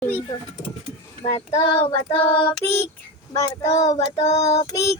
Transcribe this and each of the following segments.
Bato, bato, pick. Bato, bato, pick.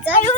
Kayo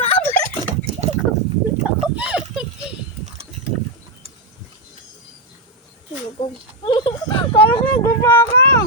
parang naggupa ka.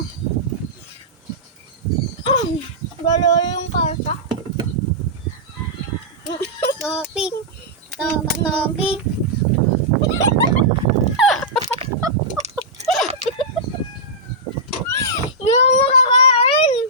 Galo yung karta. Topic. Topic. Hindi mo makakain.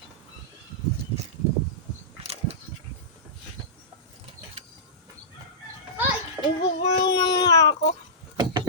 Ay! Ibubulong na nga ako.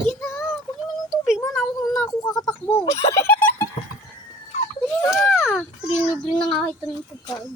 Sige na. Kunin mo ng tubig mo. Nakuha na ako kakatakbo. Dali na. Libre na nga ito ng pagkain.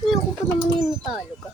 Ayoko pa naman yung natalo ka.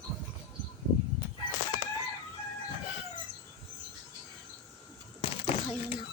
Kaya na.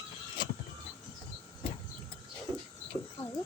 Kaya?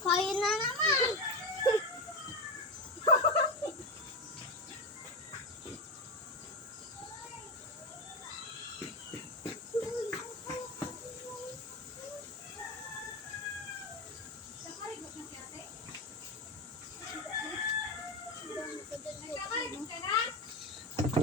Kaya na naman.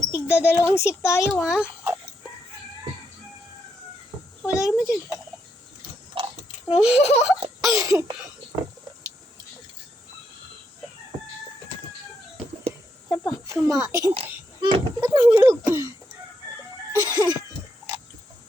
Tigda dalawang sip tayo, ha? Wala mo dyan. Sapa, kumain. Ba't nahulog?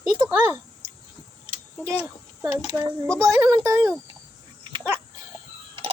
Dito ka. Okay. Babae naman tayo.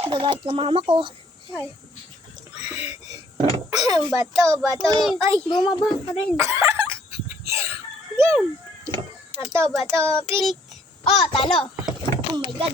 Dagat na mama ko. Ay. Bato. Ay, bumaba ka rin. Game. Bato, pick. Oh, talo. Oh my God.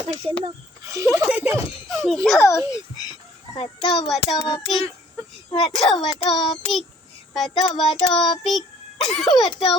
Ay, siya lang. Dito. Bato, pick. Bato, pick.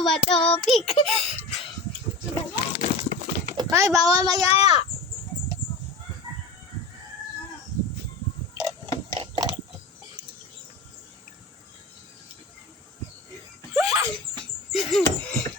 Bato, pick. Ay, bawal mayaya.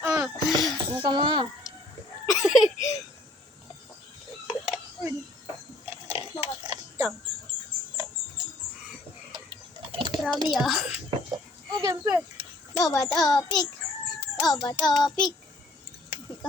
Ano ka mga? Grabe ah. Oh, siyempre. Bato, pick. Ito.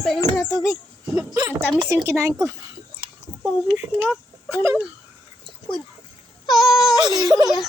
Pwede mo na tubig. Ang tamis yung kinain ko. Pangubis na. Hallelujah.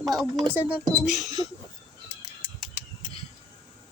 Maubusan na tubig.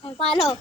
Ang palo.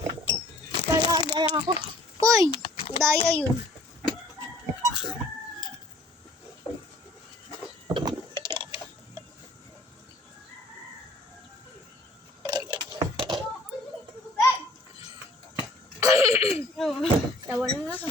Dala ako. Hoy! Daya yun. Tawa na nga ako.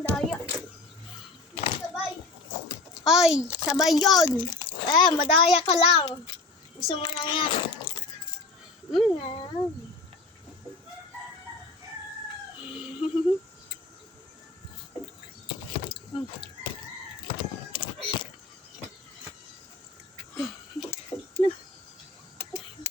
Daya. Sabay. Ay, sabay yun. Madaya ka lang. Gusto mo lang yan.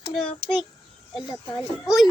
Graphic. Uy!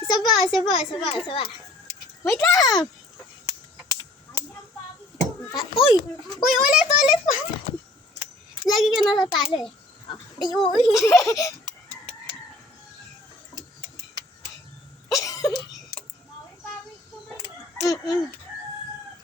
Isa pa. Wait lang! Uy! Uy, ulit! Lagi ka natatalo eh. Ay, uy!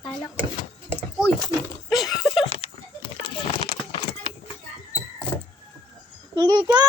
Tala ko. Uy! Hindi ka!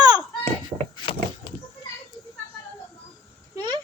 Hmm?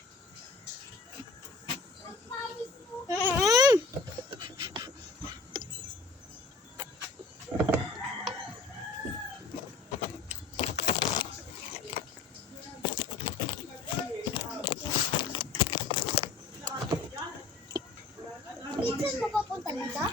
Pinsan mo papunta dito?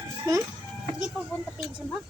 Hindi papunta pinsan mo?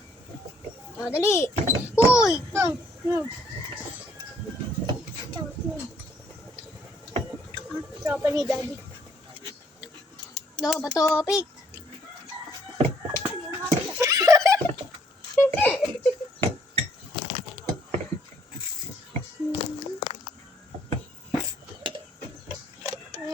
Oh, dali. Uy! Tropa ni Daddy. No, ba topic?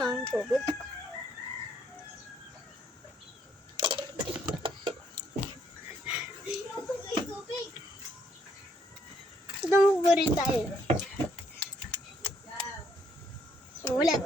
Ang tubig. Ito mo rin tayo. Ulit.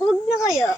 Huwag na kayo.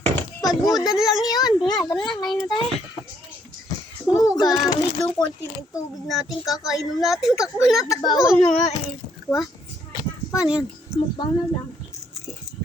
Pagudan lang yun. Tara na, kain na tayo. Mukbang. Doon konti ng tubig natin. Kakainom natin. Takbo na takbo. Bawal na nga eh. Wah? Paano yan? Mukbang na lang.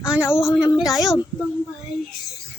Nauuhaw naman tayo. Mukbang guys.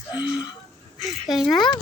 Kaya na lang.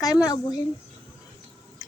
Kaya mo ubuhin?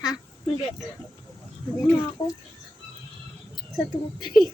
Ha? Hindi. Hindi na ako. Sa tubig.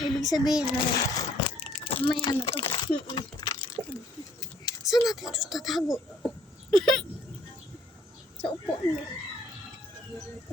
Ibig sabihin na rin. May ano to. Saan natin ito tatago? Sa upuan mo.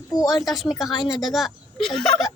Upuan, tapos may kakain na daga. Ay, daga.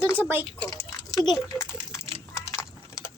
Doon sa bike ko. Sige.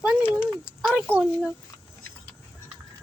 Paano yun? Aray ko na.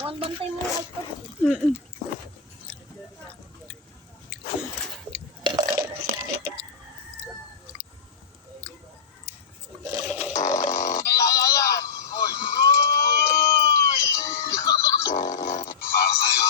Bantay mo yung bike ko. Para sa'yo.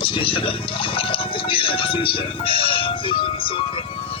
Pasensya na. Pasensya.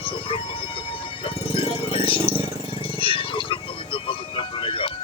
Sobrang pagod na talaga siya. Sobrang pagod na talaga ako.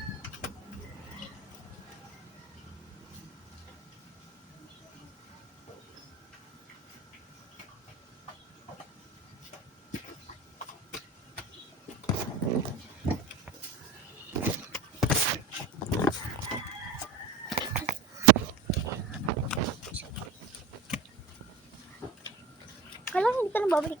Kailangan hindi ka na babalik.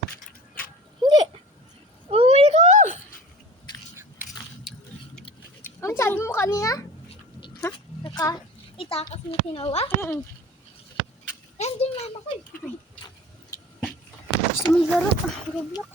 Hindi. Uwi ko. Ang sabi mo kanina? Ha? Itakas mo si Noah? gusto mong laro. Roblox.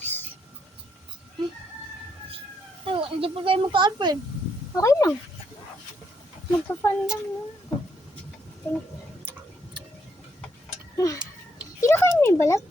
Ay, hindi pa tayo magka-open. Okay lang. Magpa-fun lang. Hindi kayo may balat?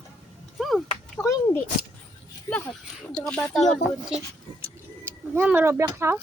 Ako hindi. Bakit? Hindi ka ba tawag bunsi? Hindi na, ma-Roblox ako.